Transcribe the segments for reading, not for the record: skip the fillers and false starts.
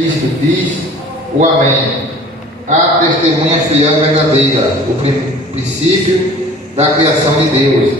Cristo, diz o Amém. A testemunha fiel e verdadeira, o princípio da criação de Deus.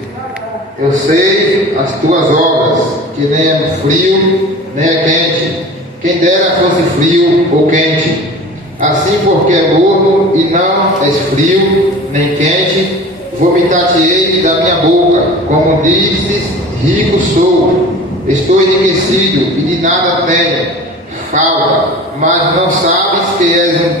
Eu sei as tuas obras, que nem é frio, nem é quente. Quem dera fosse frio ou quente. Assim, porque é morno e não és frio, nem quente, vomitar-te-ei da minha boca. Como dizes, rico sou, estou enriquecido e de nada tenho falta, mas não sabes que és um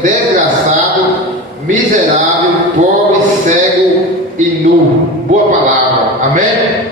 desgraçado, miserável, pobre, cego e nu. Boa palavra, amém?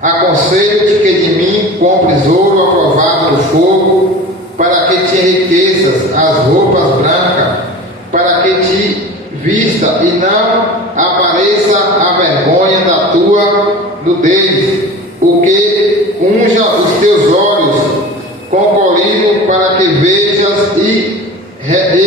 Aconselho-te que de mim compres ouro aprovado no fogo, para que te enriqueças as roupas brancas, para que te vista e não apareça a vergonha da tua nudez, o que unja os teus olhos com colírio, para que vejas, e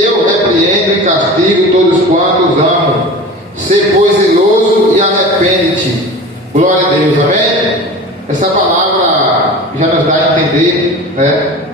eu repreendo e castigo todos quantos amo. Sê, pois, zeloso e arrepende-te. Glória a Deus, amém? Essa palavra já nos dá a entender, né?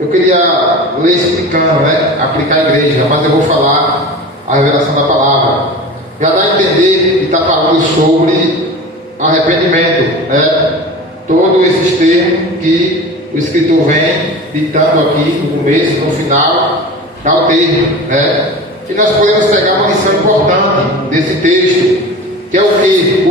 Eu queria ler explicando, né? Aplicar a igreja, mas eu vou falar a revelação da palavra. Já dá a entender que está falando sobre arrependimento, né? Todos esses termos que o escritor vem ditando aqui no começo, no final, dá o termo, né? Que nós podemos pegar uma lição importante desse texto, que é o que?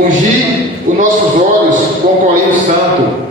Ungir os nossos olhos com o colírio santo.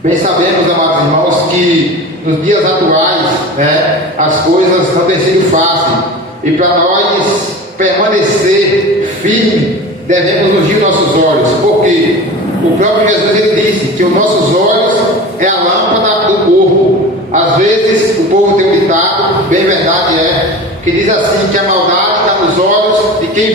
Bem sabemos, amados irmãos, que nos dias atuais, né, as coisas não têm sido fáceis, e para nós permanecer firme, devemos ungir nossos olhos, porque o próprio Jesus ele disse que os nossos olhos é a lâmpada do corpo. Às vezes o povo tem um ditado, bem verdade é, que diz assim, que a maldade está nos olhos de quem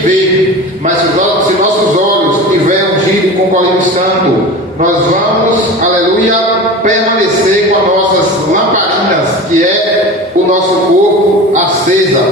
vê, mas se nossos olhos estiverem ungidos com o colírio santo, nós vamos, aleluia, permanecer com as nossas lamparinas, que é o nosso corpo acesa.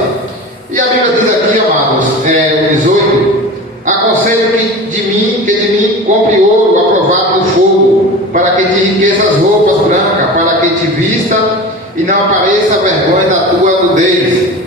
E a Bíblia diz aqui, amados, o 18, aconselho que de mim compre ouro aprovado no fogo, para que te enriqueça as roupas brancas, para que te vista e não apareça a vergonha da tua nudez.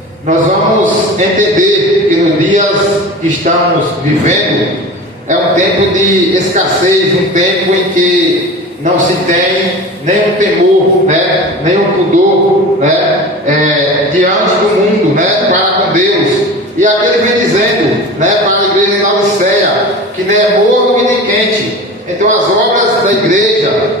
Nós vamos entender que nos dias que estamos vivendo, é um tempo de escassez, um tempo em que não se tem nenhum temor, né, nenhum pudor, né, diante do mundo, né, para com Deus. E aqui ele vem dizendo, né, para a igreja de Laodiceia, que nem é morno e nem quente. Então as obras da igreja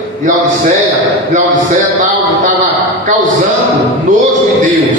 de Laodiceia estava causando nojo em Deus.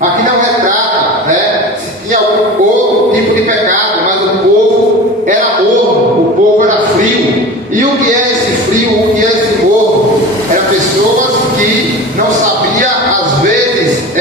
Aqui não retrata, né, se tinha algum outro tipo de pecado, mas o povo era morno, o povo era frio. E o que é esse frio, o que é esse morno? Eram pessoas que não sabiam, às vezes,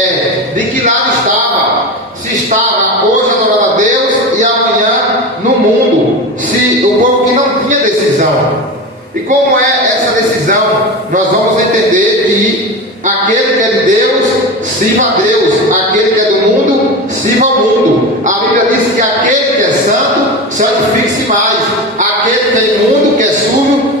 de que lado estava. Se estava hoje adorando a Deus e amanhã no mundo. Se o povo que não tinha decisão. E como é essa decisão? Nós vamos entender que aquele que é de Deus, sirva a Deus. Aquele que é do mundo, sirva ao mundo. A Bíblia diz que aquele que é santo, santifique-se mais. Aquele que é imundo, que é sujo,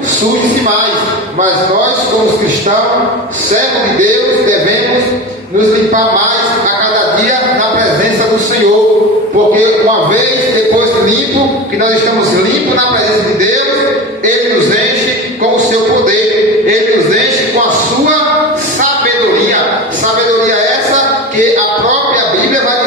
suje-se mais. Mas nós, como cristãos, servos de Deus, devemos nos limpar mais a cada dia na presença do Senhor. Porque uma vez depois limpo, que nós estamos limpos na presença de Deus, Ele nos enche com o seu poder. Ele nos enche com a sua sabedoria. Sabedoria essa que a própria Bíblia vai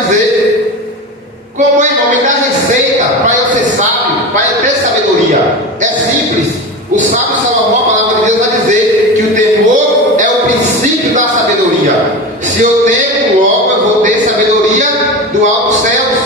dizer. Como é, irmão? Me dá receita para eu ser sábio, para eu ter sabedoria. É simples. O sábio Salomão, a palavra de Deus, vai dizer que o temor é o princípio da sabedoria. Se eu temo, logo eu vou ter sabedoria do alto céus.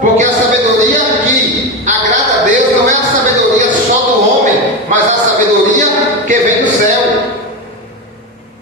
Porque a sabedoria que agrada a Deus não é a sabedoria só do homem, mas a sabedoria que vem do céu.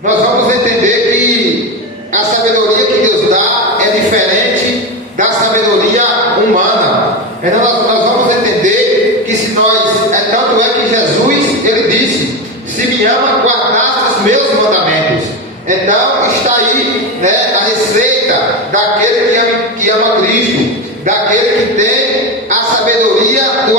Nós vamos entender que a sabedoria que Deus dá é diferente da sabedoria humana. Então nós vamos entender que se nós, tanto é que Jesus, ele disse, se me ama, guardaste os meus mandamentos. Então está aí, né, a receita daquele que ama Cristo, daquele que tem a sabedoria do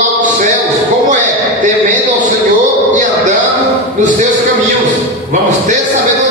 alto céus. Como é? Temendo ao Senhor e andando nos seus caminhos. Vamos ter sabedoria.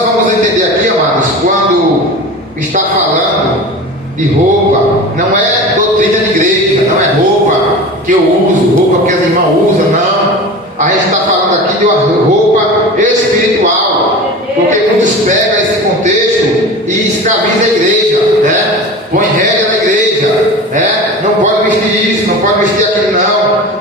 nós vamos entender aqui, amados, quando está falando de roupa, não é doutrina de igreja, não é roupa que eu uso, roupa que as irmãs usam, não. A gente está falando aqui de uma roupa espiritual, porque muitos pegam esse contexto e escravizam a igreja, né? Põe regra na igreja, né? Não pode vestir isso, não pode vestir aquilo, não.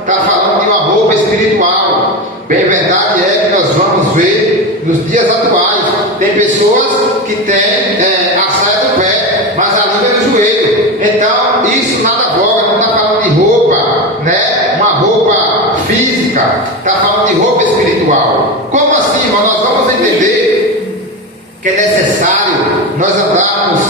Está falando de uma roupa espiritual. Bem, verdade é que nós vamos ver nos dias atuais, tem pessoas que têm a saia do pé, mas a língua é do joelho. Então, isso nada voga, não está falando de roupa, né? Uma roupa física, está falando de roupa espiritual. Como assim, irmão? Nós vamos entender que é necessário nós andarmos,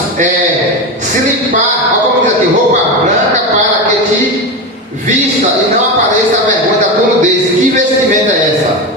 se limpar, olha como diz aqui, roupa branca para que te vista e não apareça a vergonha da tua nudez. Que vestimenta é essa?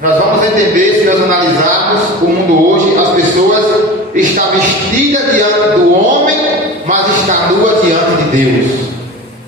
Nós vamos entender, se nós analisarmos o mundo hoje, as pessoas estão vestidas diante do homem, mas está nua diante de Deus.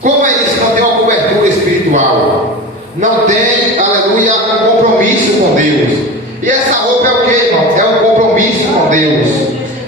Como é isso? Não tem uma cobertura espiritual, não tem, aleluia, um compromisso com Deus. E essa roupa é o que, irmão? É um compromisso com Deus.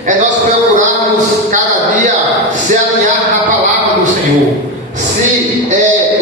É nós procurarmos cada dia se alinhar na palavra do Senhor, se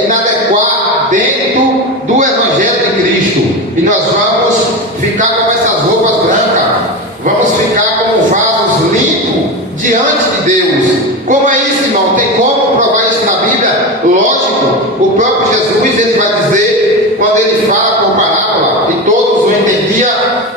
inadequar dentro do Evangelho de Cristo. E nós vamos ficar com essas roupas brancas, vamos ficar como vasos limpos diante de Deus. Como é isso, irmão? Tem como provar isso na Bíblia? Lógico, o próprio Jesus ele vai dizer, quando ele fala por parábola, e todos o entendiam,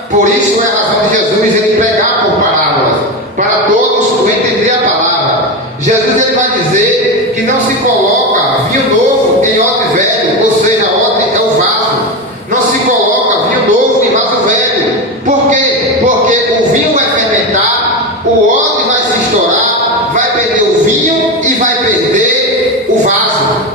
por isso é a razão de Jesus ele pregar por parábolas, para todos o entender a palavra. Jesus ele vai dizer que não se coloca vinho novo em odre velho, ou seja, odre é o vaso. Não se coloca vinho novo em vaso velho. Por quê? Porque o vinho vai fermentar, o odre vai se estourar, vai perder o vinho e vai perder o vaso.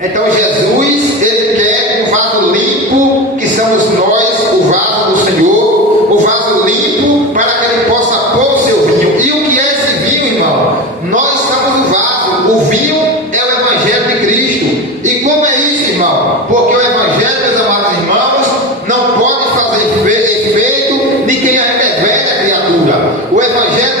Então Jesus, ele quer um vaso limpo, que somos nós, o vaso do Senhor, o vaso limpo para que ele possa pôr o seu vinho. E o que é esse vinho, irmão? Nós somos o vaso, o vinho é o Evangelho de Cristo. E como é isso, irmão? Porque o Evangelho, meus amados irmãos, não pode fazer efeito de quem ainda é velha criatura. O Evangelho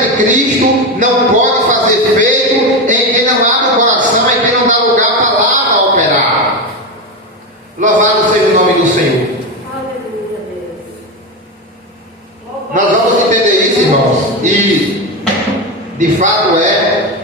de Cristo não pode fazer efeito em quem não abre o coração, em quem não dá lugar à palavra a operar. Louvado seja o nome do Senhor. Aleluia, Deus. Nós vamos entender isso, irmãos, e de fato é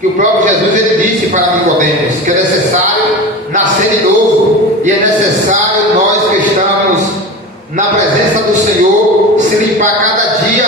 que o próprio Jesus ele disse para Nicodemos que é necessário nascer de novo, e é necessário nós que estamos na presença do Senhor se limpar cada dia,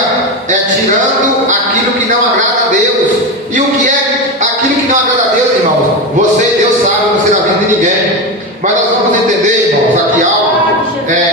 tirando aquilo que não agrada a Deus. E o que é aquilo que não agrada a Deus, irmãos? Você e Deus sabe, não será vida de ninguém. Mas nós vamos entender, irmãos, aqui algo,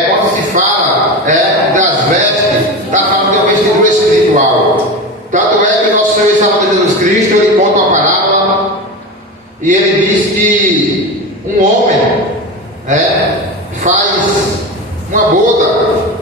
quando se fala das vestes, está falando de uma vestidura espiritual. Tanto é que nosso Senhor e Salvador Jesus Cristo, ele conta uma parábola, e ele diz que um homem faz uma boda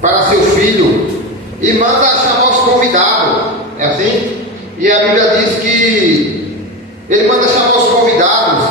para seu filho e manda chamar os convidados. É assim? E a Bíblia diz que ele manda chamar os convidados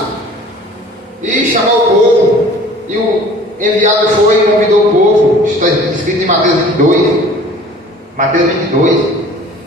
e chamar o povo. E o enviado foi e convidou o povo. Está escrito em Mateus 22. Mateus 22.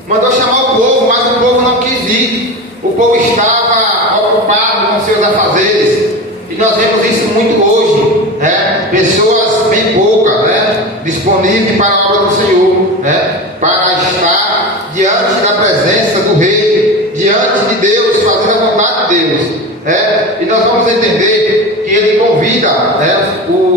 Mandou chamar o povo, mas o povo não quis ir. O povo estava ocupado com seus afazeres. E nós vemos isso muito hoje, né? Pessoas bem poucas, né? Disponíveis para a obra do Senhor, né? Para estar diante da presença do Rei, diante de Deus, fazendo a vontade de Deus, né? E nós vamos entender que ele convida, né? O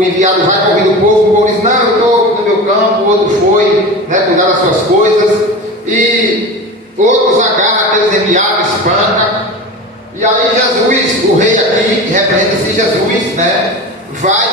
enviado vai convidar o povo diz: não, eu estou no meu campo, o outro foi, né? Cuidar das suas coisas, e outros agarram aqueles enviados, espanta. E aí Jesus, o rei aqui, representa-se Jesus, né? Vai,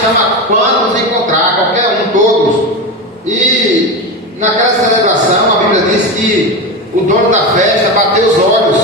chama quantos encontrar, qualquer um, todos. E naquela celebração, a Bíblia diz que o dono da festa bateu os olhos.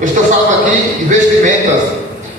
Eu estou falando aqui de vestimentas.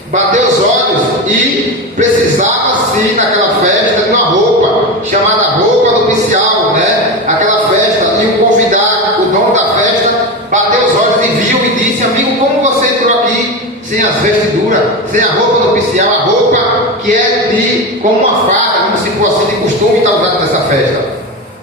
Bateu os olhos e precisava-se naquela festa de uma roupa, chamada roupa nupcial, né? Aquela festa, e o convidado, o dono da festa, bateu os olhos e viu e disse: amigo, como você entrou aqui sem as vestiduras, sem a roupa nupcial, a roupa que é como uma farda, como se fosse de costume estar usada nessa festa?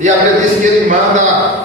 E a Bíblia diz que ele manda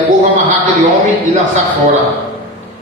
o povo amarrar aquele homem e lançar fora.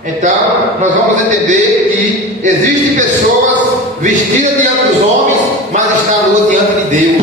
Então, nós vamos entender que existem pessoas vestidas diante dos homens, mas estão nuas diante de Deus.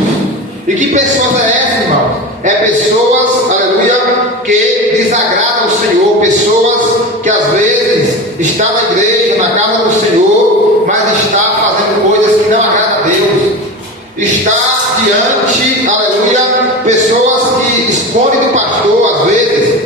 E que pessoas é essa, irmãos? É pessoas, aleluia, que desagradam o Senhor, pessoas que às vezes estão na igreja, na casa do Senhor, mas está fazendo coisas que não agradam a Deus. Está diante, aleluia, pessoas que escondem do pastor, às vezes,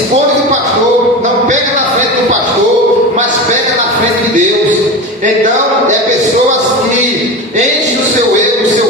escondem do pastor, não pega na frente do pastor, mas pega na frente de Deus. Então, pessoas que enchem o seu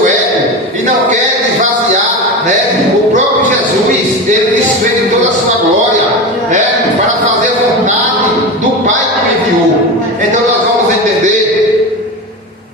ego e não querem esvaziar, né? O próprio Jesus, ele desfez de toda a sua glória, né? Para fazer a vontade do Pai que me enviou. Então, nós vamos entender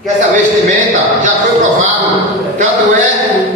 que essa vestimenta já foi provado. Tanto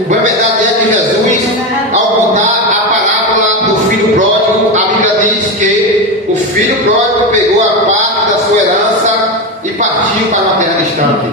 boa verdade é que Jesus, ao contar a parábola do filho pródigo, a Bíblia diz que o filho pródigo pegou a parte da sua herança e partiu para uma terra distante.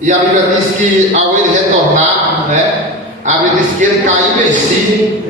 E a Bíblia diz que ao ele retornar, né, a Bíblia diz que ele caiu em si.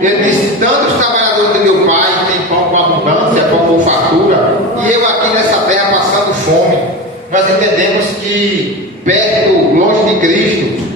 Ele disse: tantos trabalhadores do meu pai têm pão com abundância, pão com fartura, e eu aqui nessa terra passando fome. Nós entendemos que perto, longe de Cristo,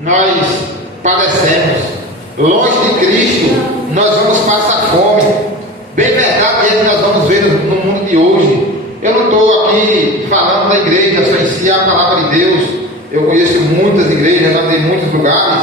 nós padecemos. Longe de Cristo, nós vamos passar fome. Bem verdade é que nós vamos ver no mundo de hoje. Eu não estou aqui falando da igreja, só em si a palavra de Deus. Eu conheço muitas igrejas, ando em muitos lugares,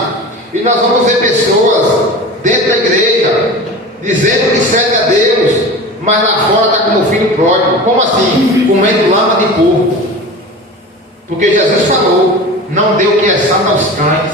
e nós vamos ver pessoas dentro da igreja dizendo que serve a Deus, mas lá fora está como filho pródigo. Como assim? Comendo lama de porco. Porque Jesus falou: não dê o que é santo aos cães,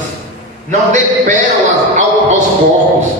não dê pérolas aos porcos.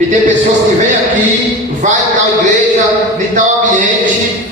E tem pessoas que vêm aqui, vai em tal igreja, em tal ambiente,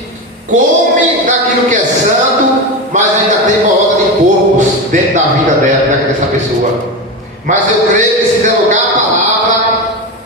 come daquilo que é santo, mas ainda tem bolota de porcos dentro da vida dessa pessoa. Mas eu creio que se der lugar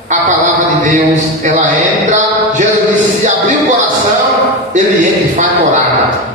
a palavra de Deus, ela entra. Jesus disse: se abrir o coração, ele entra e faz morada.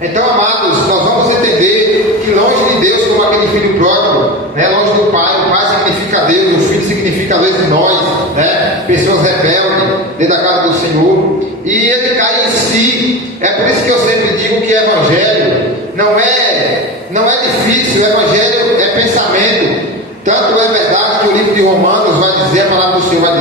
Então, amados, nós vamos entender que longe de Deus, como aquele filho pródigo, né, longe do Pai, o Pai significa Deus, o Filho significa às vezes nós, né, pessoas rebeldes dentro da casa do Senhor, e ele cai em si. É por isso que eu sempre digo que evangelho não é difícil, o evangelho é pensamento. Tanto é verdade que o livro de Romanos vai dizer, a palavra do Senhor vai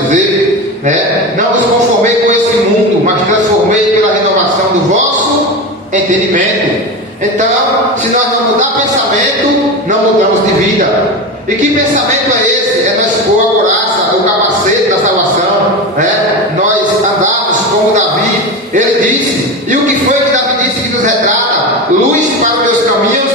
dizer, né, não vos conformei com esse mundo, mas transformei pela renovação do vosso entendimento. Então, se nós não mudar pensamento, não mudamos de vida. E que pensamento é esse? É nós pôr a couraça, o capacete da salvação, né? Nós andarmos como Davi. Ele disse, e o que foi que Davi disse que nos retrata? Luz para os meus caminhos,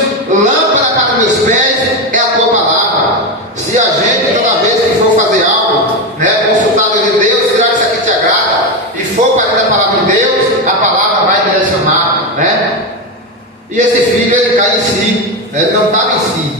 lâmpada para os meus pés, é a tua palavra. Se a gente, toda vez que for fazer algo, né, consultar de Deus, será que isso aqui te agrada? E for para a palavra de Deus, a palavra vai direcionar, né? E esse filho, ele cai em si, né? Ele não estava em si.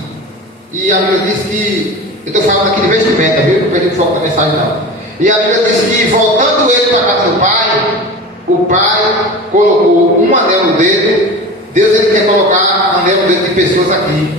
E a Bíblia diz que, eu estou falando aqui de vestimenta, viu? Não perdi o foco da mensagem não. E a Bíblia diz que, voltando ele para a casa do pai, o pai colocou um anel no dedo. Deus, ele quer colocar anel no dedo de pessoas aqui.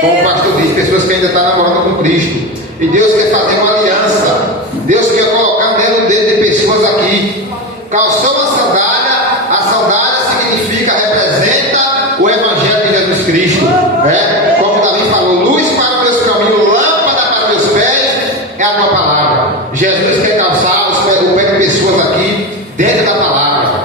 Como o pastor diz, pessoas que ainda estão namorando com Cristo. E Deus quer fazer uma aliança. Deus quer colocar anel no dedo de pessoas aqui. Calçou uma sandália, a sandália significa, representa o Evangelho de Jesus Cristo, né? Como Davi falou, luz para os meus caminhos, lâmpada para os meus pés, é a tua palavra. Jesus quer calçar o pé de pessoas aqui dentro da palavra.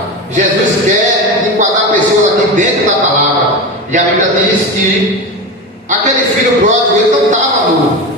Jesus quer enquadrar pessoas aqui dentro da palavra. E a Bíblia diz que aquele filho pródigo, ele não estava nu,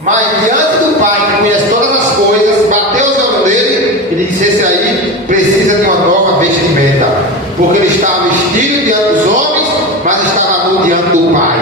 mas diante do pai que conhece todas as coisas, bateu os olhos dele e disse: esse aí precisa de uma nova vestimenta, porque ele estava vestido diante dos homens, mas estava nu diante do pai.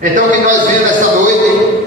Então, que nós vemos nessa noite,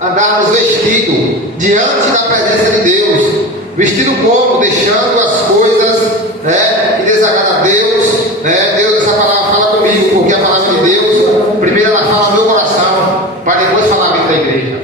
andarmos vestidos diante da presença de Deus. Vestido como? Deixando as coisas, né, que desagradam a Deus, né? Deus, essa palavra fala comigo, porque a palavra de Deus, primeiro ela fala no meu coração, para depois falar dentro da igreja.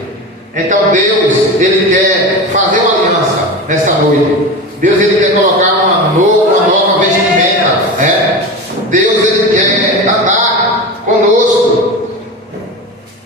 Então Deus, ele quer fazer uma aliança nessa noite. Deus, ele quer colocar uma nova vestimenta, né? Deus, ele quer andar conosco.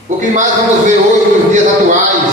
O que mais vamos ver hoje nos dias atuais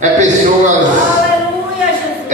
é pessoas Aleluia, Jesus.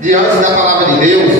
diante da palavra de Deus.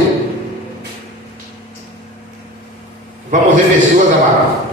Vamos ver pessoas, amados.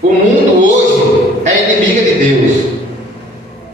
O mundo hoje é inimiga de Deus.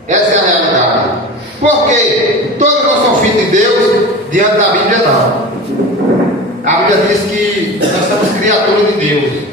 Essa é a realidade. Por quê? Todos nós somos filhos de Deus, diante da Bíblia não. A Bíblia diz que nós somos criaturas de Deus.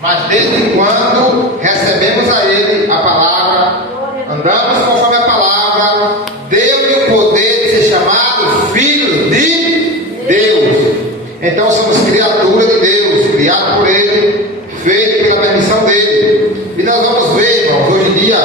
Mas desde quando recebemos a Ele a palavra, andamos conforme a palavra, deu-lhe o poder de ser chamado filho de Deus. Então somos criaturas de Deus, criados por Ele, feitos pela permissão dele. E nós vamos ver, irmãos, hoje em dia,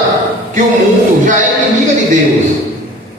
que o mundo já é inimiga de Deus.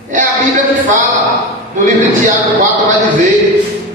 É a Bíblia que fala. No livro de Tiago 4 vai dizer: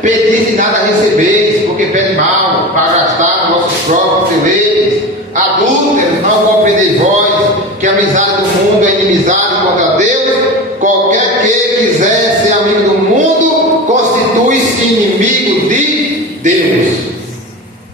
pedis e nada recebeis, porque pedem mal, para gastar vossos próprios deleites. Adúlteros, não compreendei vós, que a amizade do mundo é inimizade contra Deus. Qualquer que quiser ser amigo do mundo, constitui-se inimigo de Deus.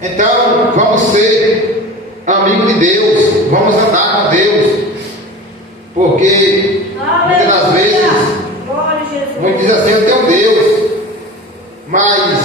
Então, vamos ser amigos de Deus, vamos andar com Deus, porque muitas das vezes muitos dizem assim: eu tenho Deus, mas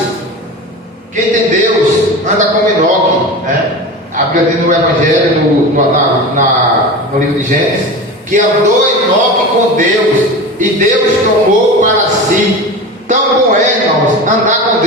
quem tem Deus anda como Enoque, né? A Bíblia diz no Evangelho, no livro de Gênesis, que andou Enoque com Deus e Deus tomou para si. Tão bom é, irmãos, andar com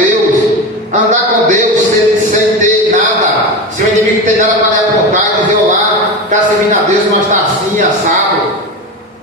Deus sem ter nada. Se o inimigo tem nada para lhe apontar e dizer: olá, está servindo a Deus, mas está assim, assado.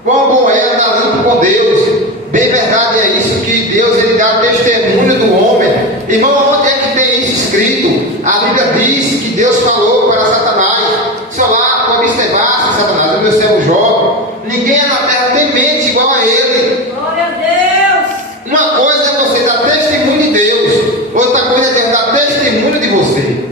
Quão bom é andar limpo com Deus. Bem verdade é isso, que Deus ele dá testemunho do homem. Irmão, onde é que tem isso escrito? A Bíblia diz que Deus falou para Satanás: se olá, observasse, Satanás, o meu servo Jó, ninguém na terra tem mente igual a ele. Glória a Deus. Uma coisa é você dar testemunho de Deus, outra coisa é Deus dar testemunho de você.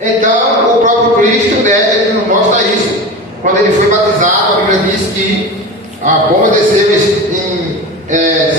Então, o próprio Cristo, né, ele nos mostra isso. Quando ele foi batizado, a Bíblia diz que a bomba desceu em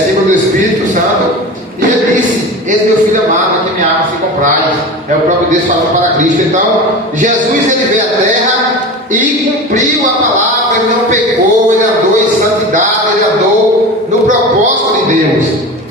cima do Espírito Santo, e ele disse: esse meu filho amado, aqui minha alma se compraz. É o próprio Deus falando para Cristo. Então, Jesus ele veio à terra e cumpriu a palavra, ele não pecou, ele andou em santidade, ele andou no propósito de Deus.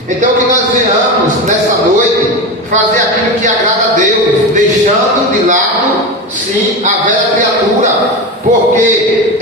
Então, que nós venhamos nessa noite fazer aquilo que agrada a Deus, deixando de lado, sim, a velha criatura, porque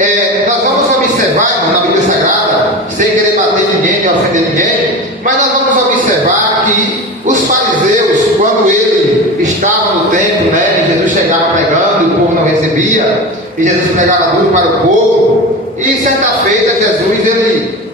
nós vamos observar, irmão, na Bíblia Sagrada, sem querer bater ninguém, nem ofender ninguém, mas nós vamos observar que os fariseus, quando ele estava no templo, né, e Jesus chegava pregando, e o povo não recebia, e Jesus pregava duro para o povo, e certa feita Jesus ele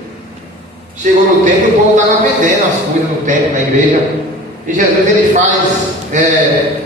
chegou no templo e o povo estava vendendo as coisas no templo, na igreja. E Jesus ele faz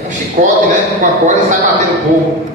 um chicote, né, com a corda, e sai batendo o povo,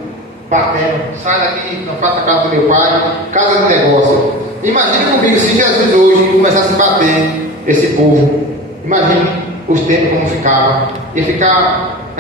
batendo: sai daqui, não faça casa do meu pai, casa de negócio. Imagine comigo se Jesus hoje começasse a bater esse povo. Imagine os tempos como ficava. Ia ficar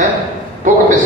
poucas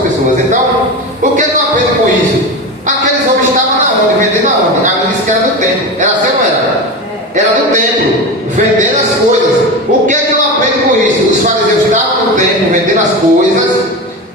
pessoas. Então, o que eu aprendo com isso? Aqueles homens estavam na onde? Vendendo aonde? A Bíblia disse que era do templo. Era assim ou não era? Era do templo, vendendo as coisas. O que é que eu aprendo com isso? Os fariseus estavam no templo vendendo as coisas,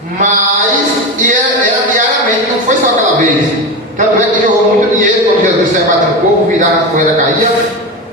mas era diariamente, não foi só aquela vez. Tanto é que jogou muito dinheiro quando Jesus saiu batendo o povo, virava a poeira caía.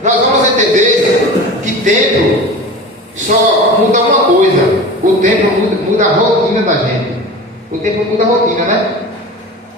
Nós vamos entender que templo só muda uma coisa: o templo muda a rotina da gente. O templo muda a rotina, né?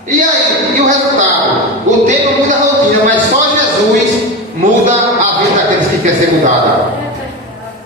E aí, e o resultado? O templo muda a rotina, mas só Jesus muda a vida daqueles que querem ser mudados.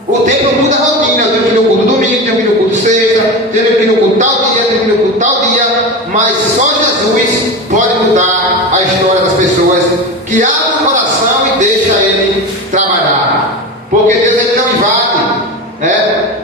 O templo muda a rotina. Eu tenho que ir no culto domingo, tenho que ir no culto sexta, tenho que ir no culto tal dia, tenho que ir no culto tal dia. Mas só Jesus pode mudar a história das pessoas que abrem o coração e deixam ele trabalhar. Porque Deus ele não invade.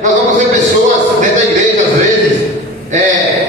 Nós vamos ver pessoas dentro da igreja, às vezes,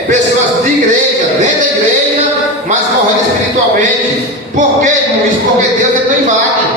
pessoas de igreja, dentro da igreja, mas morrendo espiritualmente. Por quê, irmão? Isso porque Deus ele não invade.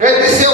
Ele disse: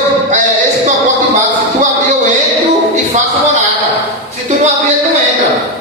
esse tua porta embaixo, se tu abrir eu entro e faço morada. Se tu não abrir, ele não entra.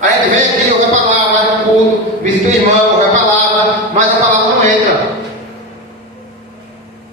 A gente vem aqui, ouve a palavra, vai no culto, visita o irmão, ouve a palavra, mas a palavra não entra.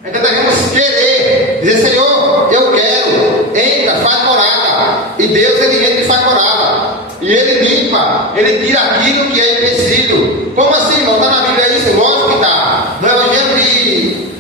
Então devemos querer, dizer: Senhor, eu quero, entra, faz morada. E Deus ele entra e faz morada. e ele limpa, ele tira aquilo que é empecilho. Como assim, irmão? Está na Bíblia isso? Lógico que está. No Evangelho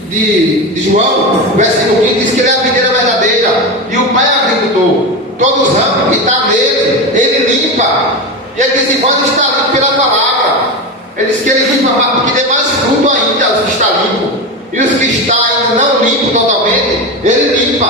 de João, versículo 15, diz que ele é a videira verdadeira e o Pai é agricultor. Todos os ramos que estão nele, ele limpa. E ele diz: vós está limpo pela palavra. Ele diz que ele limpa, porque tem mais fruto ainda, os que estão limpos. E os que estão ainda não limpos totalmente, ele limpa.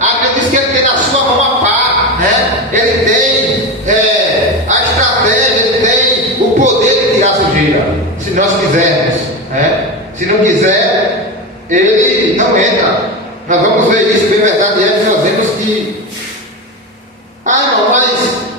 A Bíblia diz que ele tem na sua mão a pá, né? Ele tem a estratégia, ele tem o poder de tirar a sujeira, se nós quisermos, né? Se não quiser, ele não entra. Nós vamos ver isso, bem verdade, e nós vemos que irmão, mas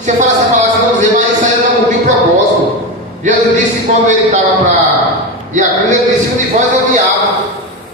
se eu falar essa palavra, você vai dizer, mas isso aí não cumpriu o propósito. Jesus disse quando ele estava para ir à cruz, ele disse: um de vós é o diabo,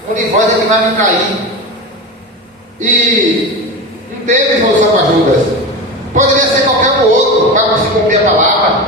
um de vós é que vai me trair. E não teve solução para Judas. Poderia ser qualquer um outro para conseguir cumprir a palavra,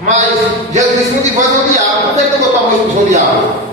mas Jesus disse: um de vós é o diabo. Como é que eu botar a mão expulsou o diabo?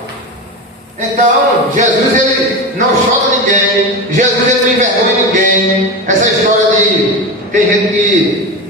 Então, Jesus ele não chora ninguém, Jesus ele não envergonha ninguém. Essa história de tem gente que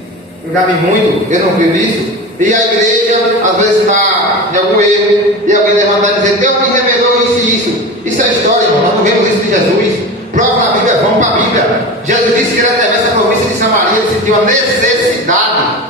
já vi muito, eu não creio nisso, e a igreja às vezes está em algum erro, e alguém levanta e diz: Deus me revelou isso e isso. Isso é história, irmão. Nós não vemos isso de Jesus. Prova na Bíblia, vamos para a Bíblia. Jesus disse que ele atravessa a província de Samaria, ele sentiu uma necessidade,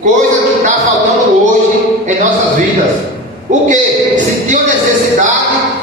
coisa que está faltando hoje em nossas vidas. O que? Sentiu necessidade.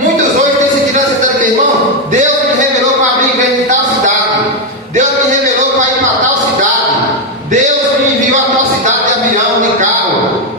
Muitos hoje têm sentido necessidade que, irmão, Deus me revelou para mim vir em tal cidade. Deus me revelou para ir para tal cidade. Deus me enviou a tal cidade de avião, de carro.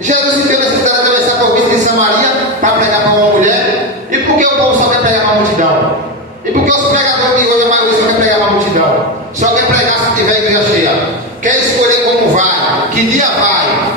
Jesus sentiu necessidade de atravessar a província de Samaria para pregar para uma mulher. E por que o povo só quer pregar para a multidão? E por que os pregadores de hoje, a maioria, só quer pregar para a multidão? Só quer pregar se tiver igreja cheia. Quer escolher como vai, que dia vai.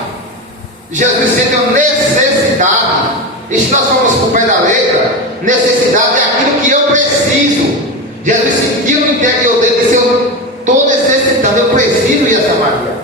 Jesus sentiu necessidade. E se nós formos para o pé da letra, necessidade é aquilo que eu preciso. Jesus sentiu no interior dele e disse: eu estou necessitando, eu preciso ir a Samaria.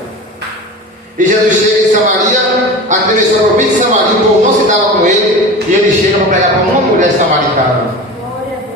E Jesus chega em Samaria, atravessou a província de Samaria, o povo não se dava com ele, e ele chega para pregar para uma mulher samaritana.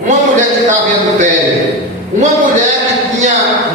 Uma mulher que estava em adultério, uma mulher que tinha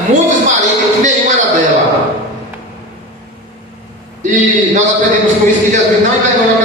muitos maridos, que nenhum era dela. E nós aprendemos com isso que Jesus não envergonhou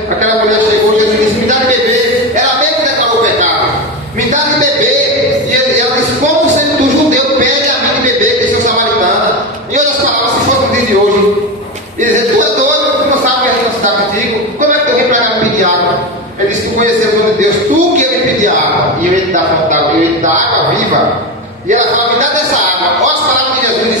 aquela mulher chegou, Jesus disse: me dá de beber. Ela mesmo declarou o pecado: me dá de beber. E ela disse: como sendo do judeu, pede a mim de beber, que sou samaritana. Em outras palavras, se fosse no dia de hoje, e dizer: tu é doido, tu não sabe que a gente não está contigo, como é que tu vem para me pedir água? Ele disse: tu conheceu o nome de Deus, tu que ia me pedir água, e eu ia te dar água viva. E ela fala: me dá dessa água. Olha as palavras de Jesus de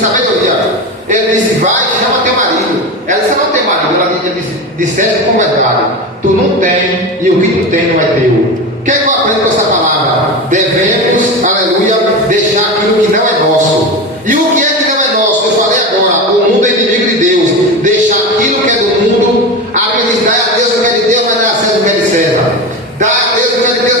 sabedoria. Ele disse: vai e chama teu marido. Ela disse: eu não tenho marido. Ela disse: disseste com verdade, tu não tem, e o que tu tem não é teu. O que é que eu aprendo com essa palavra? Devemos, aleluia, deixar aquilo que não é nosso. E o que é que não é nosso? Eu falei agora: o mundo é inimigo de Deus. Deixar aquilo que é do mundo. A Bíblia diz: dá a Deus o que é de Deus, mas não é a César o que é de César. Dá a Deus o que é de Deus,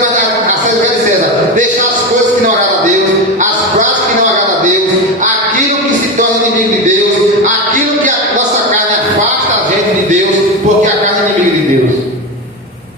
mas não é a César o que é de César. Deixar as coisas que não agradam a Deus, as práticas que não agradam a Deus, aquilo que se torna inimigo de Deus, aquilo que a nossa carne afasta a gente de Deus, porque a carne é inimiga de Deus.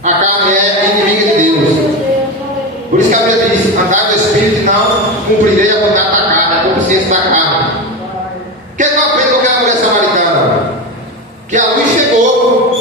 A carne é inimiga de Deus. Por isso que a Bíblia diz: andar no Espírito, não cumprirei a vontade da carne, a consciência da carne. O que é que eu aprendo com aquela mulher samaritana? Que a luz chegou,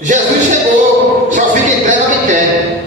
Jesus chegou, só fica entregue a quem quer.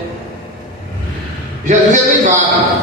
Jesus ele invade,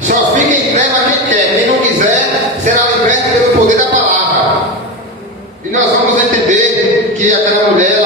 só fica entregue a quem quer. Quem não quiser será liberto pelo poder da palavra. E nós vamos entender que aquela mulher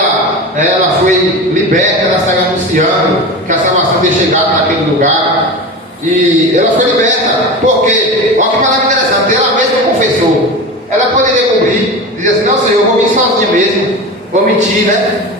ela foi liberta, ela saiu anunciando que a salvação tinha chegado naquele lugar. E ela foi liberta, porque, olha que palavra interessante, ela mesma confessou. Ela poderia cobrir, dizer assim: não, Senhor, eu vou vir sozinha mesmo, vou mentir, né?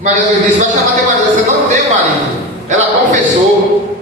Mas Jesus disse: vai chamar teu marido. Você não tem marido. Ela confessou.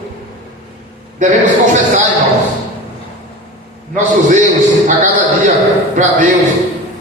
Devemos confessar, irmãos, nossos erros a cada dia para Deus,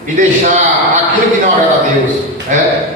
e deixar aquilo que não agrada a Deus,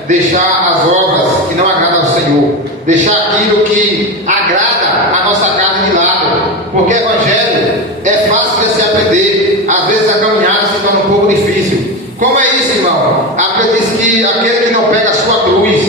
deixar as obras que não agradam ao Senhor, deixar aquilo que agrada a nossa carne de lado, porque Evangelho é fácil de se aprender, às vezes a caminhada se torna um pouco difícil. Como é isso, irmão? A Bíblia diz que aquele que não pega a sua cruz,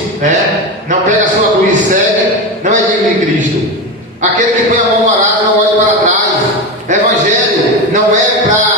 não pega a sua cruz e segue, não é digno de Cristo. Aquele que põe a mão no arado não olha para trás. Evangelho não é para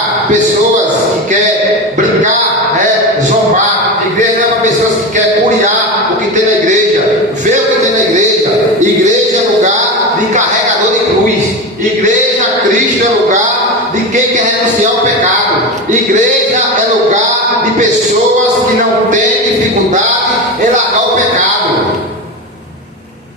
quem quer renunciar ao pecado. Igreja é lugar de pessoas que não têm dificuldade em largar o pecado.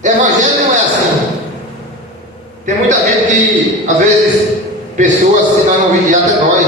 Evangelho não é assim. Tem muita gente que, às vezes, pessoas, se nós não vigiar, até nós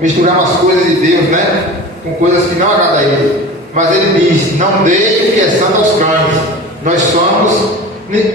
misturamos as coisas de Deus, né? Com coisas que não agradam a Ele. Mas Ele diz: não dê o que é santo aos cães. Nós somos.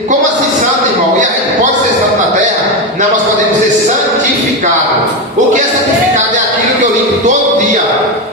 Como assim santo, irmão? E a gente pode ser santo na terra? Não, nós podemos ser santificados. O que é santificado? É aquilo que eu limpo todo dia,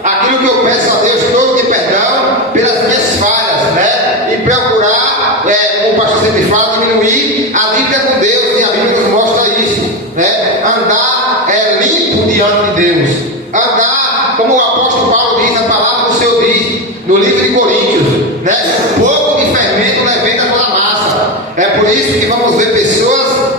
aquilo que eu peço a Deus todo de perdão pelas minhas falhas, né? E procurar, como o pastor sempre fala, diminuir a dívida com Deus, e a Bíblia nos mostra isso, né? Andar limpo diante de Deus, andar como o apóstolo Paulo diz, a palavra do Senhor diz no livro de Coríntios, né? Pouco de fermento levanta toda a massa. É por isso que vamos ver pessoas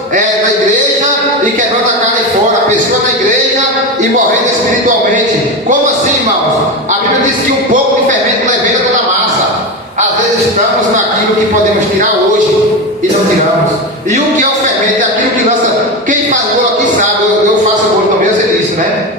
na igreja e quebrando a carne fora, pessoas na igreja e morrendo espiritualmente. Como assim, irmãos? A Bíblia diz que um pouco de fermento levanta toda a massa. Às vezes estamos naquilo que podemos tirar hoje e não tiramos. E o que é o fermento? É aquilo que lança. Quem faz bolo aqui sabe, eu faço bolo também, eu sei disso, né?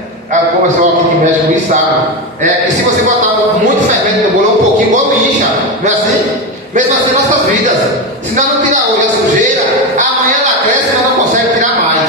Como eu sou aqui que mexe com isso, sabe? Que se você botar muito fermento no bolo, um pouquinho, o bolo incha, não é assim? Mesmo assim, nossas vidas. Se nós não tirar hoje a sujeira, amanhã ela cresce e nós não conseguimos tirar mais.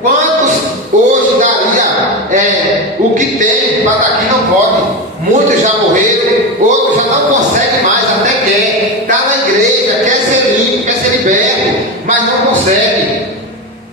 Quantos hoje daria o que tem para daqui não pode? Muitos já morreram, outros já não conseguem mais, até quer. Está na igreja, quer ser limpo, quer ser liberto, mas não consegue.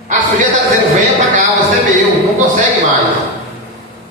A sujeira está dizendo: venha para cá, você é meu, não consegue mais.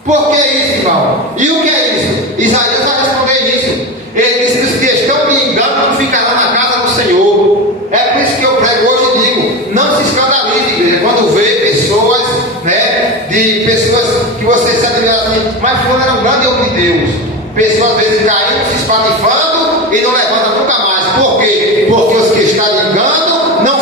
Por que isso, irmão? E o que é isso? Isaías vai responder isso. Ele disse que os que estão me enganando não ficarão na casa do Senhor. É por isso que eu prego hoje e digo: não se escandalize, igreja, quando vê pessoas, né, de pessoas que você se admira assim, mas fulano era um grande homem de Deus. Pessoas às vezes caindo, se espatifando e não levantam nunca mais. Por quê? Porque os que estão ligando não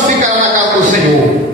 ficarão na casa do Senhor.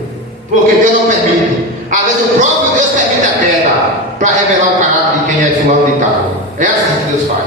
Porque Deus não permite. Às vezes o próprio Deus permite a queda para revelar o caráter de quem é fulano de tal. É assim que Deus faz.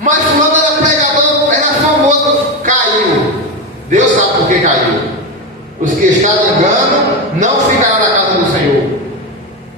Mas fulano era pregador, era famoso, caiu. Deus sabe por que caiu. Os que estão engano não ficarão na casa do Senhor.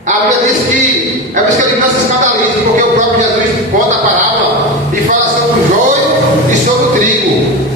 A Bíblia diz que, é por isso que eu digo: não se escandalize, porque o próprio Jesus conta a parábola e fala sobre o joio e sobre o trigo.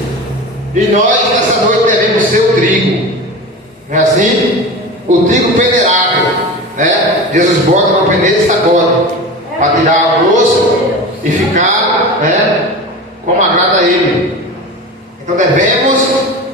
E nós nessa noite devemos ser o trigo. Não é assim? O trigo peneirado, né? Jesus bota uma peneira e sacode para tirar o grosso e ficar, né, como agrada a Ele. Então devemos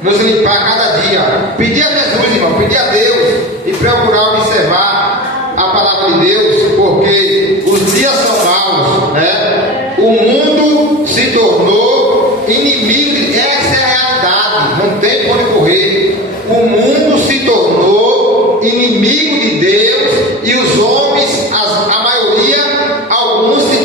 nos limpar cada dia, pedir a Jesus, irmão, pedir a Deus e procurar observar a palavra de Deus, porque os dias são maus, né? O mundo se tornou inimigo, essa é a realidade, não tem por onde correr. O mundo se tornou inimigo de Deus e os homens, a maioria, alguns se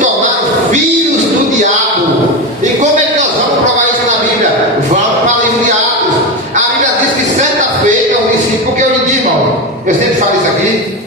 tornaram filhos do diabo. E como é que nós vamos provar isso na Bíblia? Vamos para os diabos. A Bíblia diz que certa feita eu disse, porque eu lhe digo, irmão, eu sempre falo isso aqui.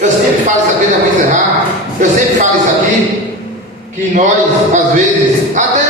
Eu sempre falo isso aqui, já vou encerrar. Eu sempre falo isso aqui, que nós, às vezes, até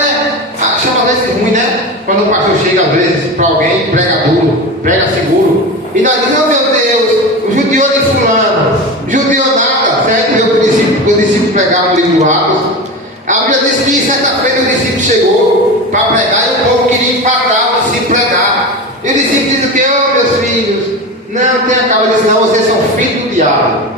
chama às vezes ruim, né? Quando o pastor chega às vezes para alguém, prega duro, prega seguro, e nós dizemos: oh meu Deus, judiou de fulano, judiou nada. Se a gente vê o discípulo pregar no livro do Atos, a Bíblia diz que certa feita o discípulo chegou para pregar e o povo queria empatar o discípulo pregar. E o discípulo diz o que? Oh meus filhos, não tenha calma. Ele disse: não, vocês são filhos do diabo,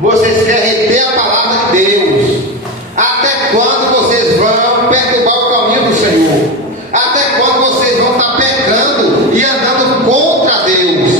vocês querem reter a palavra de Deus. Até quando vocês vão perturbar o caminho do Senhor? Até quando vocês vão estar pecando e andando contra Deus?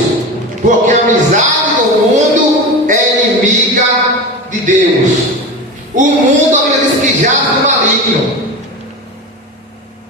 Porque a amizade do mundo é inimiga de Deus. O mundo, a Bíblia diz que jaz do maligno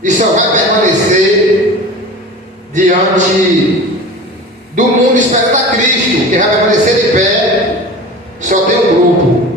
e só vai permanecer diante do mundo esperando a Cristo, que vai permanecer de pé. Só tem um grupo,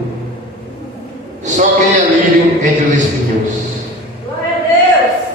só quem é lírio entre os espinhos. Glória a Deus.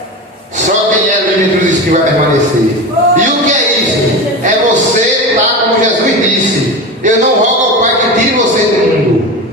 Só quem é lírio entre os espinhos vai permanecer. E o que é isso? É você estar como Jesus disse: eu não rogo ao Pai que tire vocês do mundo,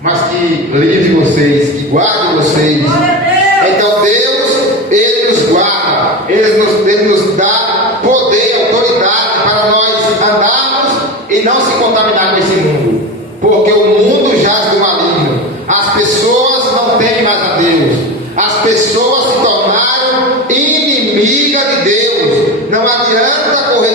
mas que livre vocês, que guarde vocês. Glória a Deus. Então Deus, Ele nos guarda, Ele nos dá poder, autoridade para nós andarmos e e não se contaminar com esse mundo, porque o mundo jaz do maligno. As pessoas não temem mais a Deus, as pessoas se tornaram inimigas de Deus. Não adianta correr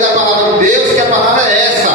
da palavra de Deus, que a palavra é essa.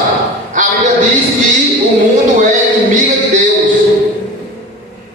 A Bíblia diz que o mundo é inimigo de Deus,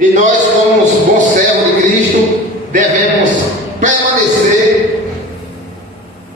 e nós, como bons servos de Cristo, devemos permanecer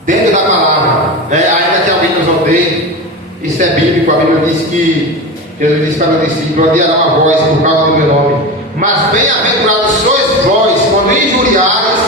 dentro da palavra, né? Ainda que alguém nos odeie. Isso é bíblico. A Bíblia diz que Jesus disse para o discípulo: odiarão a vós por causa do meu nome, mas bem-aventurados sois vós quando injuriares,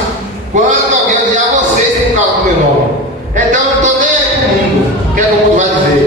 quando alguém odiar vocês por causa do meu nome. Então eu não estou nem aí para o mundo, o que é que o mundo vai dizer?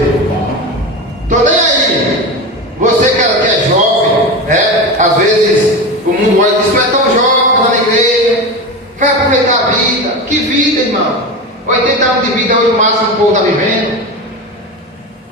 Estou nem aí. Você que é jovem, né? Às vezes o mundo vai dizer: tu é tão jovem, está na igreja, vai aproveitar a vida. Que vida, irmão? 80 anos de vida hoje, o máximo que o povo está vivendo.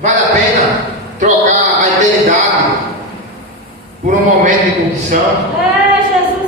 Vale a pena trocar a eternidade por um momento de curtição?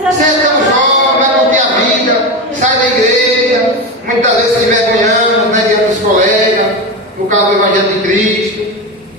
Jesus Você é tão jovem, vai curtir a vida, sai da igreja, muitas vezes se envergonhando, né, diante dos colegas, por causa do Evangelho de Cristo.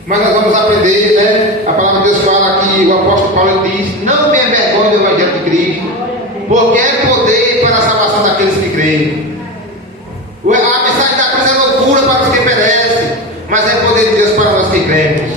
Mas nós vamos aprender, né? A palavra de Deus fala que o apóstolo Paulo diz: não me envergonhe do Evangelho de Cristo, porque é poder para a salvação daqueles que creem. A mensagem da cruz é loucura para os que perecem, mas é poder de Deus para nós que cremos.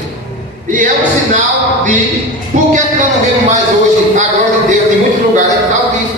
E é um sinal de por que nós não vemos mais hoje a glória de Deus em muitos lugares. É por causa disso.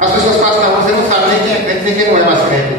As pessoas passam na rua, você não sabe nem quem é crente, nem quem não é mais crente.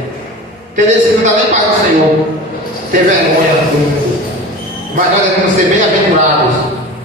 Entendeu? Você não está nem para o Senhor, tem vergonha do mundo. Mas nós devemos ser bem-aventurados,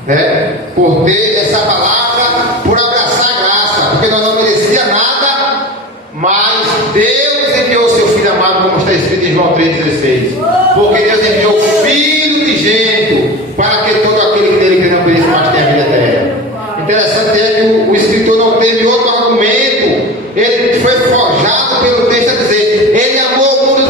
né? Por ter essa palavra, por abraçar a graça, porque nós não merecíamos nada, mas Deus enviou o seu Filho amado, como está escrito em João 3,16. Porque Deus enviou o Filho unigênito para que todo aquele que nele crê não pereça, mas tenha vida eterna. Interessante é que o escritor não teve outro argumento. Ele foi forjado pelo texto a dizer: ele amou o mundo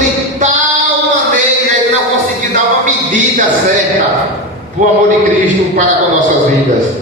de tal maneira, ele não conseguiu dar uma medida certa para o amor de Cristo para com nossas vidas.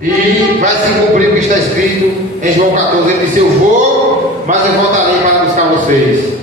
E vai se cumprir o que está escrito em João 14. Ele disse: eu vou, mas eu voltarei para buscar vocês.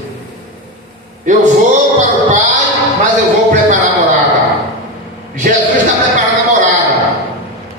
Eu vou para o Pai, mas eu vou preparar a morada. Jesus está preparando a morada.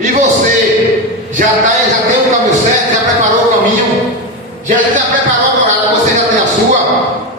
E você já tem o caminho certo? Já preparou o caminho? Jesus já preparou a morada. Você já tem a sua?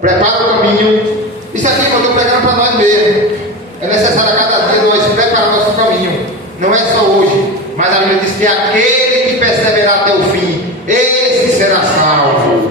Prepara o caminho. Isso aqui eu estou pregando para nós mesmos. É necessário a cada dia nós preparar o nosso caminho. Não é só hoje, mas a Bíblia diz que aquele que perseverar até o fim, esse será salvo.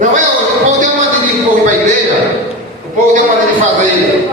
Não é hoje. O povo tem uma maneira de correr para a igreja, o povo tem uma maneira de fazer.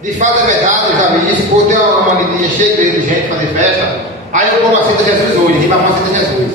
De fato é verdade, eu já vi isso. O povo tem uma maneira cheia de gente fazer festa. Aí o povo aceita Jesus hoje, riba a aceita Jesus.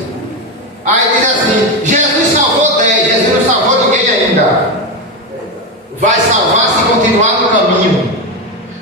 Aí diz assim: Jesus salvou 10, Jesus não salvou ninguém ainda. Vai salvar se continuar no caminho.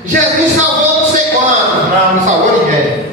Jesus salvou não sei quando. Não salvou ninguém.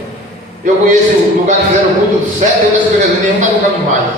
Eu conheço lugar que fizeram culto 7 outras que Jesus nenhum está no caminho mais.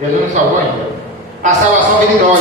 Jesus não salvou ainda. A salvação vem de nós.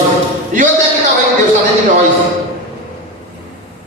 E onde é que está o reino de Deus? Está dentro de nós.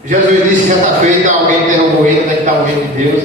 Jesus disse que já está feito. Alguém interrogou ele, onde é que está o reino de Deus?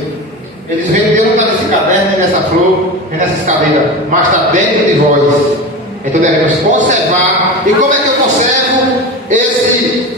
Ele disse: o reino de Deus não está nesse caderno, nem nessa flor, nem nessa escaleira, mas está dentro de vós. Então devemos conservar. E como é que eu conservo esse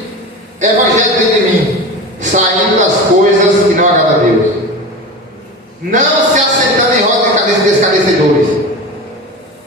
evangelho dentro de mim? Saindo das coisas que não agradam a Deus. Não se assentando em roda de escarnecedores.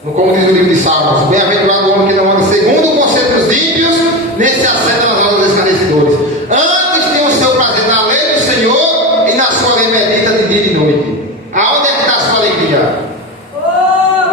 Como diz o livro de Salmos: bem-aventurado o homem que não anda segundo o conselho dos ímpios, nem se assenta nas rodas dos escarnecedores. Antes tem o seu prazer na lei do Senhor, e na sua lei medita de dia e de noite. Aonde é que está a sua alegria?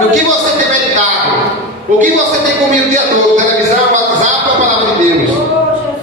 No que você tem meditado? O que você tem comido o dia todo? Televisão, WhatsApp ou a palavra de Deus?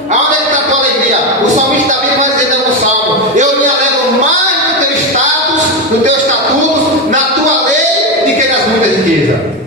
Aonde é que está a tua alegria? O salmista Davi vai dizer no salmo: eu me alegro mais no teu status, no teu estatuto, na tua lei, do que nas muitas riquezas.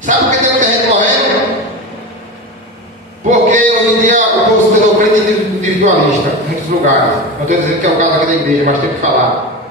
Sabe por que tem muita gente correndo? Porque hoje em dia o povo se tornou crente individualista em muitos lugares. Não estou dizendo que é o caso aqui da igreja, mas tenho que falar.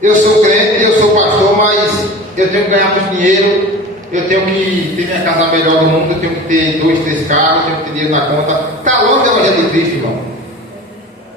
Eu sou crente, eu sou pastor, mas eu tenho que ganhar muito dinheiro, eu tenho que ter minha casa melhor do mundo, eu tenho que ter 2, 3 carros, eu tenho que ter dinheiro na conta. Está longe do Evangelho de Cristo, irmão.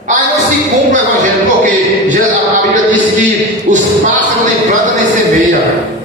Aí não se cumpre o Evangelho, porque a Bíblia diz que os pássaros nem plantam nem semeiam,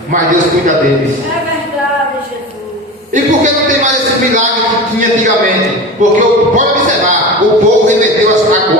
mas Deus cuida deles. É verdade, Jesus. E por que não tem mais esse milagre que tinha antigamente? Porque, pode observar, o povo reverteu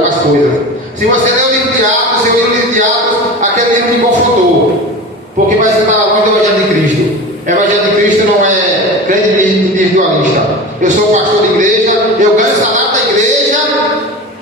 as coisas. Se você ler o livro de Atos, você lê o livro de Atos, aquele livro te confrontou. Porque vai ser para longe do Evangelho de Cristo. Evangelho de Cristo não é crente individualista. Eu sou pastor de igreja, eu ganho salário da igreja,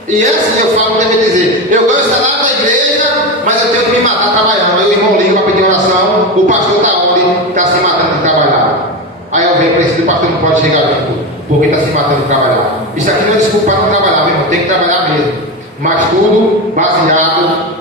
e é assim eu falo, deve dizer, eu ganho salário da igreja, mas eu tenho que me matar trabalhando. Aí o irmão liga para pedir oração, o pastor está onde? Está se matando de trabalhar. Aí eu venho para esse pastor não pode chegar junto, porque está se matando de trabalhar. Isso aqui não é desculpa para não trabalhar, meu irmão, tem que trabalhar mesmo. Mas tudo baseado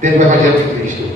dentro do Evangelho de Cristo.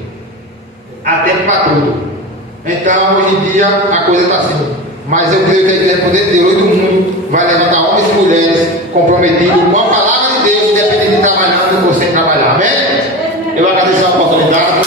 Há tempo para tudo. Então, hoje em dia, a coisa está assim. Mas eu creio que a igreja poder de Deus do mundo vai levantar homens e mulheres comprometidos com a palavra de Deus, independente de trabalhando ou sem trabalhar. Amém? Eu agradeço a oportunidade.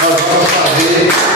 Nós vamos fazer